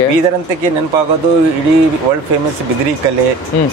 ಬೀದರ್ ಅಂತಕ್ಕೆ ನೆನಪಾಗೋದು ಇಡೀ world famous ಬಿದಿರಿ ಕಲೆ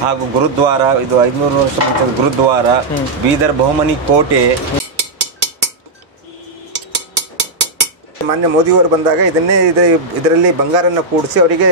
ಹಾಗೂ ಗುರುದ್ವಾರ, ಇದು 500 ವರ್ಷ ಮುಂಚೆ ಗುರುದ್ವಾರ, ಬೀದರ್ ಬಹುಮನಿ ಕೋಟೆ. ಮಾನ್ಯ ಮೋದಿಯವರು ಬಂದಾಗ ಇದರಲ್ಲಿ ಬಂಗಾರನ್ನ ಕೂಡಿಸಿ ಅವರಿಗೆ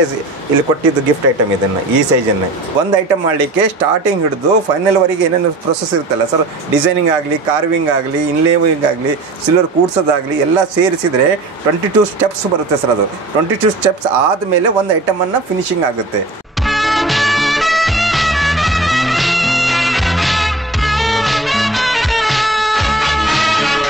ಇಲ್ಲಿ ಕೊಟ್ಟಿದ್ದು ಗಿಫ್ಟ್ ಐಟಮ್. ಇದನ್ನ ಈ ಸೈಜನ್ನ ಒಂದು ಐಟಮ್ ಮಾಡಲಿಕ್ಕೆ ಸ್ಟಾರ್ಟಿಂಗ್ ಹಿಡಿದು ಫೈನಲ್ ವರೆಗೆ ಏನೇನು ಪ್ರೊಸೆಸ್ ಇರುತ್ತಲ್ಲ ಸರ್, ಡಿಸೈನಿಂಗ್ ಆಗಲಿ, ಕಾರ್ವಿಂಗ್ ಆಗಲಿ, ಇನ್ಲೇವಿಂಗ್ ಆಗಲಿ, ಸಿಲ್ವರ್ ಕೂಡ್ಸೋದಾಗಲಿ ಎಲ್ಲ ಸೇರಿಸಿದ್ರೆ 22 ಸ್ಟೆಪ್ಸ್ ಬರುತ್ತೆ ಸರ್. ಅದು 22 ಸ್ಟೆಪ್ಸ್ ಆದಮೇಲೆ ಒಂದು ಐಟಮನ್ನು ಫಿನಿಶಿಂಗ್ ಆಗುತ್ತೆ.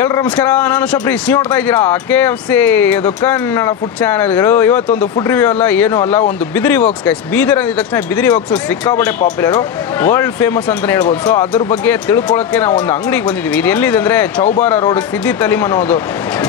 ಎಲ್ಲರೂ ನಮಸ್ಕಾರ, ನಾನು ಶಬ್ರೀಶ್. ನೋಡ್ತಾ ಇದ್ದೀರಾ KFC, ಇದು ಕನ್ನಡ ಫುಡ್ ಚಾನಲ್ಗಳು. ಇವತ್ತೊಂದು ಫುಡ್ ರಿವ್ಯೂ ಅಲ್ಲ, ಏನೂ ಅಲ್ಲ, ಒಂದು ಬಿದಿರಿ ವರ್ಕ್ಸ್ ಗೈಸ್. ಬೀದರ್ ಅಂದಿದ ತಕ್ಷಣ ಬಿದಿರಿ ವರ್ಕ್ಸು ಸಿಕ್ಕಾಪಟ್ಟೆ ಪಾಪ್ಯುಲರು, ವರ್ಲ್ಡ್ ಫೇಮಸ್ ಅಂತಲೇ ಹೇಳ್ಬೋದು. ಸೊ ಅದ್ರ ಬಗ್ಗೆ ತಿಳ್ಕೊಳ್ಳೋಕ್ಕೆ ನಾವು ಒಂದು ಅಂಗಡಿಗೆ ಬಂದಿದ್ದೀವಿ. ಇದು ಎಲ್ಲಿದೆ ಅಂದರೆ ಚೌಬಾರ ರೋಡ್, ಸಿದ್ದಿ ತಲೀಮ್ ಅನ್ನೋ ಒಂದು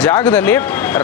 ಜಾಗದಲ್ಲಿ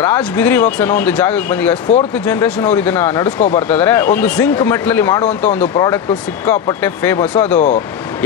ರಾಜ್ ಬಿದಿರಿ ವರ್ಕ್ಸ್ ಅನ್ನೋ ಒಂದು ಜಾಗಕ್ಕೆ ಬಂದಿದೆ. 4th ಜನರೇಷನ್ ಅವರು ಇದನ್ನು ನಡೆಸ್ಕೊ ಬರ್ತಾ ಇದ್ದಾರೆ. ಒಂದು ಜಿಂಕ್ ಮೆಟ್ಲಲ್ಲಿ ಮಾಡುವಂಥ ಒಂದು ಪ್ರಾಡಕ್ಟು ಸಿಕ್ಕಾಪಟ್ಟೆ ಫೇಮಸ್ಸು. ಅದು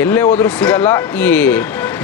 ಎಲ್ಲೇ ಹೋದರೂ ಸಿಗಲ್ಲ. ಈ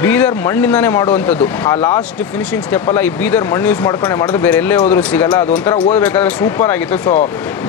ಬೀದರ್ ಮಣ್ಣಿಂದನೇ ಮಾಡುವಂಥದ್ದು. ಆ ಲಾಸ್ಟ್ ಫಿನಿಶಿಂಗ್ ಸ್ಟೆಪ್ಪಲ್ಲ ಈ ಬೀದರ್ ಮಣ್ಣು ಯೂಸ್ ಮಾಡ್ಕೊಂಡೆ ಮಾಡಿದ್ರೆ ಬೇರೆ ಎಲ್ಲೇ ಹೋದರೂ ಸಿಗಲ್ಲ. ಅದು ಒಂಥರ ಓದಬೇಕಾದ್ರೆ ಸೂಪರ್ ಆಗಿತ್ತು. ಸೊ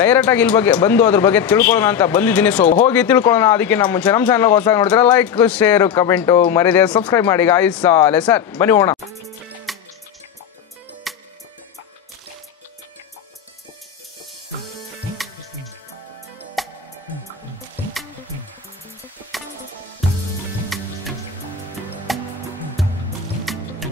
ಡೈರೆಕ್ಟಾಗಿ ಇಲ್ಲಿ ಬಗ್ಗೆ ಬಂದು ಅದ್ರ ಬಗ್ಗೆ ತಿಳ್ಕೊಳ್ಳೋಣ ಅಂತ ಬಂದಿದ್ದೀನಿ. ಸೊ ಹೋಗಿ ತಿಳ್ಕೊಳ್ಳೋಣ. ಅದಕ್ಕೆ ನಮ್ಮ ಮುಂಚೆ ನಮ್ಮ ಚಾನಲ್ಗೆ ಹೊಸ ನೋಡಿದ್ರೆ ಲೈಕ್, ಶೇರ್, ಕಮೆಂಟು ಮರಿದೆ ಸಬ್ಸ್ಕ್ರೈಬ್ ಮಾಡಿ ಗಾಯ್ಸ್. ಸರ್ ಬನ್ನಿ ಹೋಗೋಣ.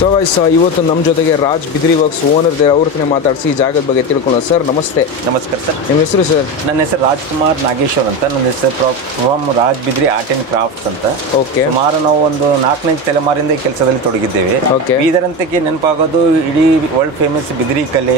ಸೊ ಗೈಸ್, ಇವತ್ತು ನಮ್ಮ ಜೊತೆಗೆ ರಾಜ್ ಬಿದಿರಿ ವರ್ಕ್ಸ್ ಓನರ್ ಇದೆ. ಅವ್ರ ಹತ್ರನೇ ಮಾತಾಡಿಸಿ ಈ ಜಾಗದ ಬಗ್ಗೆ ತಿಳ್ಕೊಳ್ಳೋಣ. ಸರ್ ನಮಸ್ತೆ. ನಮಸ್ಕಾರ ಸರ್. ನಿಮ್ಮ ಹೆಸರು ಸರ್? ನನ್ನ ಹೆಸರು ರಾಜ್ಕುಮಾರ್ ನಾಗೇಶ್ವರ್ ಅಂತ. ನನ್ನ ಹೆಸರು from Raj Bidri art and crafts ಅಂತ. ಓಕೆ. ಸುಮಾರು ನಾವು ಒಂದು 4ನೇ ತಲೆಮಾರಿಂದ ಈ ಕೆಲಸದಲ್ಲಿ ತೊಡಗಿದ್ದೇವೆ. ಓಕೆ. ಬೀದರ್ ಅಂತಕ್ಕೆ ನೆನಪಾಗೋದು ಇಡೀ ವರ್ಲ್ಡ್ ಫೇಮಸ್ ಬಿದಿರಿ ಕಲೆ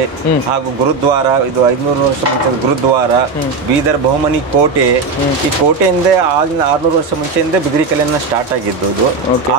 ಹಾಗೂ ಗುರುದ್ವಾರ, ಇದು 500 ವರ್ಷ ಮುಂಚೆ ಗುರುದ್ವಾರ, ಬೀದರ್ ಬಹುಮನಿ ಕೋಟೆ. ಈ ಕೋಟೆಯಿಂದ 600 ವರ್ಷ ಮುಂಚೆಯಿಂದ ಬಿದಿರಿ ಕಲೆಯನ್ನ ಸ್ಟಾರ್ಟ್ ಆಗಿದ್ದು.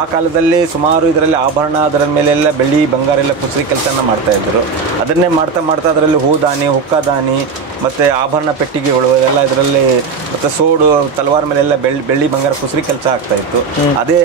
ಆ ಕಾಲದಲ್ಲಿ ಸುಮಾರು ಇದರಲ್ಲಿ ಆಭರಣ, ಅದರ ಮೇಲೆಲ್ಲ ಬೆಳ್ಳಿ ಬಂಗಾರ ಎಲ್ಲ ಕುಸರಿ ಕೆಲಸನ ಮಾಡ್ತಾ ಇದ್ರು. ಅದನ್ನೇ ಮಾಡ್ತಾ ಅದರಲ್ಲಿ ಹೂದಾನಿ, ಹುಕ್ಕದಾನಿ ಮತ್ತೆ ಆಭರಣ ಪೆಟ್ಟಿಗೆಗಳು ಎಲ್ಲ ಇದರಲ್ಲಿ, ಮತ್ತೆ ಸೋಡು, ತಲವಾರ್ ಮೇಲೆಲ್ಲ ಬೆಳ್ಳಿ ಬಂಗಾರ ಕುಸರಿ ಕೆಲಸ ಆಗ್ತಾ ಇತ್ತು. ಅದೇ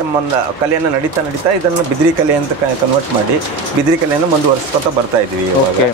ಕಲೆಯನ್ನು ನಡೀತಾ ಇದನ್ನು ಬಿದಿರಿ ಕಲೆ ಅಂತ ಕನ್ವರ್ಟ್ ಮಾಡಿ ಬಿದಿರಿ ಕಲೆಯನ್ನು ಮುಂದುವರಿಸ್ಕೊತಾ ಬರ್ತಾ ಇದ್ವಿ ಇವಾಗ.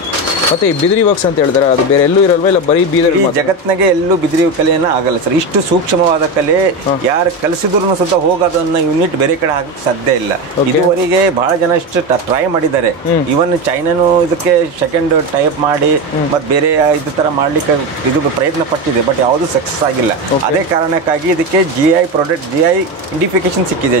ಮತ್ತೆ ಈ ಬಿದಿರಿ ವರ್ಕ್ಸ್ ಅಂತ ಹೇಳಿದ್ರೆ ಅದು ಬೇರೆ ಎಲ್ಲೂ ಇರಲ್ವಾ, ಇಲ್ಲ ಬರೀ ಬೀದರ್? ಈ ಜಗತ್ನಾಗೆ ಎಲ್ಲೂ ಬಿದಿರಿ ಕಲೆಯನ್ನ ಆಗಲ್ಲ ಸರ್. ಇಷ್ಟು ಸೂಕ್ಷ್ಮವಾದ ಕಲೆ ಯಾರು ಕಲಿಸಿದ್ರು ಸುತ್ತ ಹೋಗೋದನ್ನ ಯೂನಿಟ್ ಬೇರೆ ಕಡೆ ಹಾಕಕ್ಕೆ ಸಾಧ್ಯ ಇಲ್ಲ. ಇದುವರೆಗೆ ಬಹಳ ಜನ ಇಷ್ಟು ಟ್ರೈ ಮಾಡಿದ್ದಾರೆ. ಇವನ್ ಚೈನಾನು ಇದಕ್ಕೆ ಸೆಕೆಂಡ್ ಟೈಪ್ ಮಾಡಿ ಮತ್ತೆ ಬೇರೆ ಇದು ತರ ಮಾಡ್ಲಿಕ್ಕೆ ಇದು ಪ್ರಯತ್ನ ಪಟ್ಟಿದೆ, ಬಟ್ ಯಾವುದು ಸಕ್ಸಸ್ ಆಗಿಲ್ಲ. ಅದೇ ಕಾರಣಕ್ಕಾಗಿ ಇದಕ್ಕೆ GI ಪ್ರಾಡಕ್ಟ್, GI ಇಂಡಿಫಿಕೇಶನ್ ಸಿಕ್ಕಿದೆ,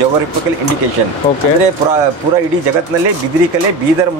ಜಿಯೋಗ್ರಫಿಕಲ್ ಇಂಡಿಕೇಶನ್. ಅಂದ್ರೆ ಪೂರಾ ಇಡೀ ಜಗತ್ತಿನಲ್ಲಿ ಬಿದಿರಿ ಕಲೆ, ಬೀದರ್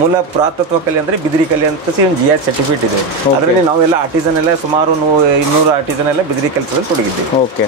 ಮೂಲ ಪುರಾತತ್ವ ಕಲೆ ಅಂದ್ರೆ ಬಿದಿರಿ ಕಲೆ ಅಂತ ಒಂದು GI ಸರ್ಟಿಫಿಕೇಟ್ ಇದೆ. ಅದರಲ್ಲಿ ನಾವೆಲ್ಲ ಆರ್ಟಿಸನ್ ಎಲ್ಲ ಸುಮಾರು 200 ಆರ್ಟಿಸನ್ ಎಲ್ಲ ಬಿದಿರಿ ಕೆಲಸದಲ್ಲಿ ತೊಡಗಿದ್ದೀವಿ. ಓಕೆ.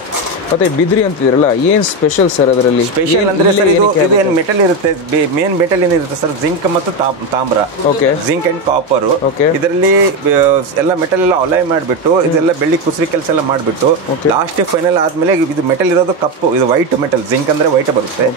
ಮತ್ತೆ ಬಿದಿರಿ ಅಂತಿದ್ರಲ್ಲ, ಏನ್ ಸ್ಪೆಷಲ್ ಸರ್ ಅದರಲ್ಲಿ? ಸ್ಪೆಷಲ್ ಅಂದ್ರೆ ಇದು ಮೆಟಲ್ ಇರುತ್ತೆ. ಮೇನ್ ಮೆಟಲ್ ಏನಿರುತ್ತೆ ಸರ್, ಜಿಂಕ್ ಮತ್ತು ತಾಮ್ರ. ಓಕೆ. Zinc and copper. ಇದರಲ್ಲಿ ಎಲ್ಲ ಮೆಟಲ್ ಎಲ್ಲ ಅಲೈ ಮಾಡಿಬಿಟ್ಟು ಇದೆಲ್ಲ ಬೆಳ್ಳಿ ಕುಸರಿ ಕೆಲಸ ಎಲ್ಲ ಮಾಡಿಬಿಟ್ಟು ಲಾಸ್ಟ್ ಫೈನಲ್ ಆದ್ಮೇಲೆ ಇದು ಮೆಟಲ್ ಇರೋದು ಕಪ್ಪು, ಇದು ವೈಟ್ ಮೆಟಲ್. ಜಿಂಕ್ ಅಂದ್ರೆ ವೈಟ್ ಬರುತ್ತೆ.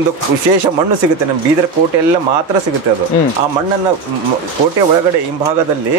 ಒಂದು ವಿಶೇಷ ಮಣ್ಣು ಸಿಗುತ್ತೆ ನಮ್ಮ ಬೀದರ್ ಕೋಟೆ ಎಲ್ಲ ಮಾತ್ರ ಸಿಗುತ್ತೆ ಅದು. ಆ ಮಣ್ಣನ್ನ ಕೋಟೆ ಒಳಗಡೆ ಹಿಂಭಾಗದಲ್ಲಿ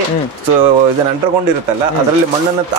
ಇದನ್ನ ಅಂಟರ್ಕೊಂಡಿರುತ್ತಲ್ಲ, ಅದರಲ್ಲಿ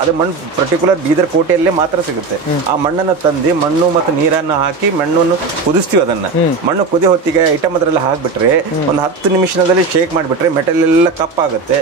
ಅದು ಮಣ್ಣು ಪರ್ಟಿಕ್ಯುಲರ್ ಬೀದರ್ ಕೋಟೆಯಲ್ಲೇ ಮಾತ್ರ ಸಿಗುತ್ತೆ. ಆ ಮಣ್ಣನ್ನ ತಂದು ಮಣ್ಣು ಮತ್ತು ನೀರನ್ನು ಹಾಕಿ ಮಣ್ಣನ್ನು ಕುದಿಸ್ತೀವಿ. ಅದನ್ನ ಮಣ್ಣು ಕುದಿ ಹೊತ್ತಿಗೆ ಐಟಮ್ ಅದರಲ್ಲಿ ಹಾಕ್ಬಿಟ್ರೆ ಒಂದು 10 ನಿಮಿಷದಲ್ಲಿ ಶೇಕ್ ಮಾಡಿಬಿಟ್ರೆ ಮೆಟಲ್ ಎಲ್ಲ ಕಪ್ಪಾಗುತ್ತೆ,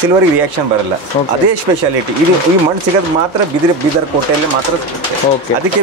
ಸಿಲ್ವರ್ ರಿಯಾಕ್ಷನ್ ಬರಲ್ಲ. ಅದೇ ಸ್ಪೆಷಾಲಿಟಿ. ಈ ಮಣ್ಣು ಸಿಗೋದು ಮಾತ್ರ ಬೀದರ್ ಕೋಟೆಯಲ್ಲೇ ಮಾತ್ರ ಸಿಗುತ್ತೆ. ಅದಕ್ಕೆ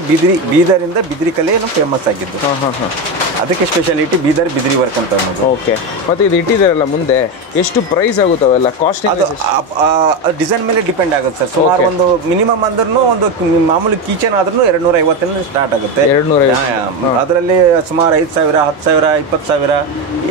ಬೀದರಿಂದ ಬಿದಿರಿ ಕಲೆ ಫೇಮಸ್ ಆಗಿದ್ದು. ಅದಕ್ಕೆ ಸ್ಪೆಷಾಲಿಟಿ ಬೀದರ್ ಬಿದಿರಿ ವರ್ಕ್ ಅಂತ ಅನ್ನೋದು. ಓಕೆ. ಮತ್ತೆ ಇದು ಇಟ್ಟಿದಾರಲ್ಲ ಮುಂದೆ, ಎಷ್ಟು ಪ್ರೈಸ್ ಆಗುತ್ತವೆಲ್ಲ? ಕಾಸ್ಟ್ ಡಿಸೈನ್ ಮೇಲೆ ಡಿಪೆಂಡ್ ಆಗುತ್ತೆ ಸರ್. ಸುಮಾರು ಒಂದು ಮಿನಿಮಮ್ ಅಂದ್ರೂ ಒಂದು ಮಾಮೂಲಿ ಕಿಚನ್ ಆದ್ರೂ 250 ಸ್ಟಾರ್ಟ್ ಆಗುತ್ತೆ. 250. ಅದರಲ್ಲಿ ಸುಮಾರು 5,000, 10,000, 20,000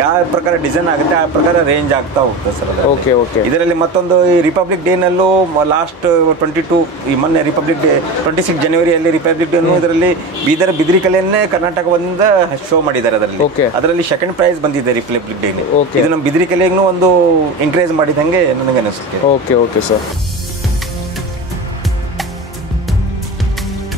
ಯಾವ ಪ್ರಕಾರ ಡಿಸೈನ್ ಆಗುತ್ತೆ ಆ ಪ್ರಕಾರ ರೇಂಜ್ ಆಗ್ತಾ ಹೋಗುತ್ತೆ ಸರ್. ಓಕೆ. ಓಕೆ. ಇದರಲ್ಲಿ ಮತ್ತೊಂದು ಈ ರಿಪಬ್ಲಿಕ್ ಡೇ ನಲ್ಲೂ ಲಾಸ್ಟ್ 22 ಈ ಮೊನ್ನೆ ರಿಪಬ್ಲಿಕ್ ಡೇ 26 ಜನವರಿಯಲ್ಲಿ ರಿಪಬ್ಲಿಕ್ ಡೇ ಇದರಲ್ಲಿ ಬೀದರ್ ಬಿದಿರಿ ಕಲೆಯನ್ನೇ ಕರ್ನಾಟಕದಿಂದ ಶೋ ಮಾಡಿದ್ದಾರೆ. ಅದರಲ್ಲಿ ಸೆಕೆಂಡ್ ಪ್ರೈಸ್ ಬಂದಿದೆ ರಿಪಬ್ಲಿಕ್ ಡೇ. ಇದು ನಮ್ಮ ಬಿದಿರಿ ಕಲೆಗೂ ಒಂದು ಎಂಕರೇಜ್ ಮಾಡಿದಂಗೆ ನನಗೆ ಅನಿಸುತ್ತೆ. ಓಕೆ. Okay sir.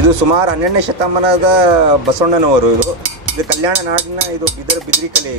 ಇದು ಸುಮಾರು 12ನೇ ಶತಮಾನದ ಬಸವಣ್ಣನವರು. ಇದು ಕಲ್ಯಾಣ ನಾಡಿನ ಇದು ಬಿದಿರಿ ಕಲೆ.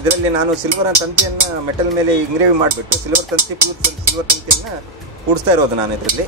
ಇದರಲ್ಲಿ ನಾನು ಸಿಲ್ವರ್ ತಂತಿಯನ್ನು ಮೆಟಲ್ ಮೇಲೆ ಇಂಗ್ರೇವ್ ಮಾಡಿಬಿಟ್ಟು ಸಿಲ್ವರ್ ತಂತಿಯನ್ನು ಕೂಡಿಸ್ತಾ ಇರೋದು ನಾನು ಇದರಲ್ಲಿ.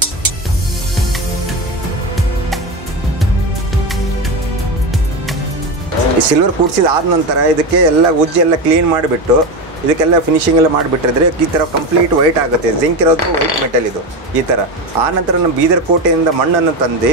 ಈ ಸಿಲ್ವರ್ ಕೂಡಿಸಿದ ಆದ ನಂತರ ಇದಕ್ಕೆ ಎಲ್ಲ ಉಜ್ಜಿ ಎಲ್ಲ ಕ್ಲೀನ್ ಮಾಡಿಬಿಟ್ಟು ಇದಕ್ಕೆಲ್ಲ ಫಿನಿಶಿಂಗ್ ಎಲ್ಲ ಮಾಡಿಬಿಟ್ಟಿದ್ರೆ ಈ ಥರ ಕಂಪ್ಲೀಟ್ ವೈಟ್ ಆಗುತ್ತೆ. ಜಿಂಕ್ ಇರೋದು ವೈಟ್ ಮೆಟಲ್ ಇದು ಈ ಥರ. ಆ ನಂತರ ನಮ್ಮ ಬೀದರ್ ಕೋಟೆಯಿಂದ ಮಣ್ಣನ್ನು ತಂದು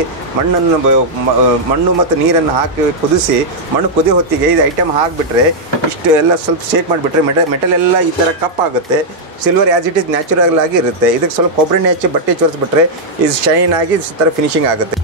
ಮಣ್ಣು ಮತ್ತು ನೀರನ್ನು ಹಾಕಿ ಕುದಿಸಿ ಮಣ್ಣು ಕುದಿ ಹೊತ್ತಿಗೆ ಇದು ಐಟಮ್ ಹಾಕಿಬಿಟ್ರೆ ಇಷ್ಟು ಎಲ್ಲ ಸ್ವಲ್ಪ ಶೇಕ್ ಮಾಡಿಬಿಟ್ರೆ ಮೆಟಲ್ ಎಲ್ಲ ಈ ಥರ ಕಪ್ಪಾಗುತ್ತೆ. Silver as it is natural ಆಗಿ ಇರುತ್ತೆ. ಇದಕ್ಕೆ ಸ್ವಲ್ಪ ಕೊಬ್ಬರಿಣ್ಣೆ ಹಚ್ಚಿ ಬಟ್ಟೆ ಚೊರಿಸ್ಬಿಟ್ರೆ ಇದು ಶೈನ್ ಆಗಿ ಈ ಥರ ಫಿನಿಶಿಂಗ್ ಆಗುತ್ತೆ.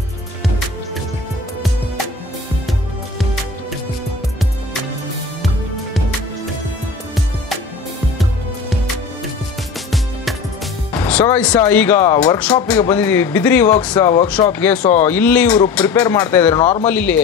ಸೊ ಗೈಸ್ ಈಗ ವರ್ಕ್ಶಾಪಿಗೆ ಬಂದಿದ್ದೀವಿ, ಬಿದಿರಿ ವರ್ಕ್ಶಾಪ್ಗೆ. ಸೊ ಇಲ್ಲಿ ಇವರು ಪ್ರಿಪೇರ್ ಮಾಡ್ತಾ ಇದ್ದಾರೆ. ನಾರ್ಮಲ್ ಇಲ್ಲಿ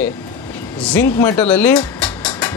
ಜಿಂಕ್ ಮೆಟಲಲ್ಲಿ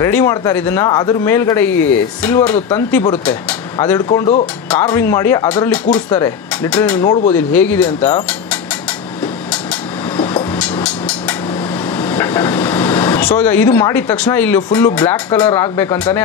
ರೆಡಿ ಮಾಡ್ತಾರೆ ಇದನ್ನು. ಅದ್ರ ಮೇಲ್ಗಡೆ ಈ ಸಿಲ್ವರ್ದು ತಂತಿ ಬರುತ್ತೆ, ಅದು ಹಿಡ್ಕೊಂಡು ಕಾರ್ವಿಂಗ್ ಮಾಡಿ ಅದರಲ್ಲಿ ಕೂರಿಸ್ತಾರೆ. ಲಿಟ್ರಲಿ ನೋಡ್ಬೋದು ಇಲ್ಲಿ ಹೇಗಿದೆ ಅಂತ. ಸೊ ಈಗ ಇದು ಮಾಡಿದ ತಕ್ಷಣ ಇಲ್ಲಿ ಫುಲ್ಲು ಬ್ಲ್ಯಾಕ್ ಕಲರ್ ಆಗಬೇಕಂತಾನೆ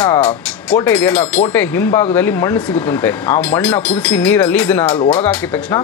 ಕೋಟೆ ಇದೆಯಲ್ಲ, ಕೋಟೆ ಹಿಂಭಾಗದಲ್ಲಿ ಮಣ್ಣು ಸಿಗುತ್ತಂತೆ. ಆ ಮಣ್ಣನ್ನ ಕುದಿಸಿ ನೀರಲ್ಲಿ ಇದನ್ನು ಅಲ್ಲಿ ಒಳಗಾಕಿದ ತಕ್ಷಣ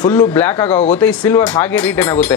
ಫುಲ್ಲು ಬ್ಲ್ಯಾಕ್ ಆಗೋಗುತ್ತೆ. ಈ ಸಿಲ್ವರ್ ಹಾಗೆ ರಿಟರ್ನ್ ಆಗುತ್ತೆ.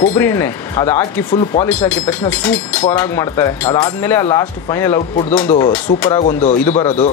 ಕೊಬ್ಬರಿ ಎಣ್ಣೆ ಅದು ಹಾಕಿ ಫುಲ್ ಪಾಲಿಶ್ ಹಾಕಿದ ತಕ್ಷಣ ಸೂಪರಾಗಿ ಮಾಡ್ತಾರೆ. ಅದಾದಮೇಲೆ ಆ ಲಾಸ್ಟ್ ಫೈನಲ್ ಔಟ್ಪುಟ್ದು ಒಂದು ಸೂಪರಾಗಿ ಒಂದು ಇದು ಬರೋದು.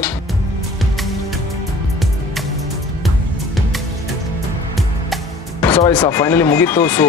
ಸೊ ಫೈನಲಿ ಮುಗೀತು. ಸೊ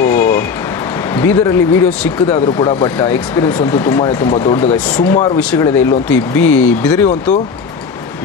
ಬೀದರಲ್ಲಿ ವೀಡಿಯೋಸ್ ಚಿಕ್ಕದಾದರೂ ಕೂಡ ಬಟ್ ಎಕ್ಸ್ಪೀರಿಯನ್ಸ್ ಅಂತೂ ತುಂಬ ದೊಡ್ಡದು. ಸುಮಾರು ವಿಷಯಗಳಿದೆ ಇಲ್ಲಂತೂ. ಈ ಬಿದಿರಿ ಅಂತೂ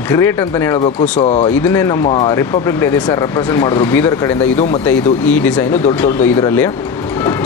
ಗ್ರೇಟ್ ಅಂತಲೇ ಹೇಳಬೇಕು. ಸೊ ಇದನ್ನೇ ನಮ್ಮ ರಿಪಬ್ಲಿಕ್ ಡೇ ದಿವಸ ರೆಪ್ರೆಸೆಂಟ್ ಮಾಡಿದ್ರು ಬೀದರ್ ಕಡೆಯಿಂದ. ಇದು ಮತ್ತು ಈ ಡಿಸೈನು ದೊಡ್ಡ ಇದರಲ್ಲಿ.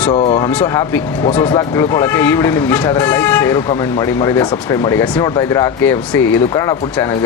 So I am so happy ಹೊಸದಾಗಿ ತಿಳ್ಕೊಳ್ಳೋಕ್ಕೆ. ಈ ವಿಡಿಯೋ ನಿಮ್ಗೆ ಇಷ್ಟ ಆದರೆ ಲೈಕ್, ಶೇರು, ಕಾಮೆಂಟ್ ಮಾಡಿ, ಮರಿದೇ ಸಬ್ಸ್ಕ್ರೈಬ್ ಮಾಡಿ. ನೋಡ್ತಾ ಇದ್ದೀರಾ KFC, ಇದು ಕನ್ನಡ ಫುಡ್ ಚಾನಲ್.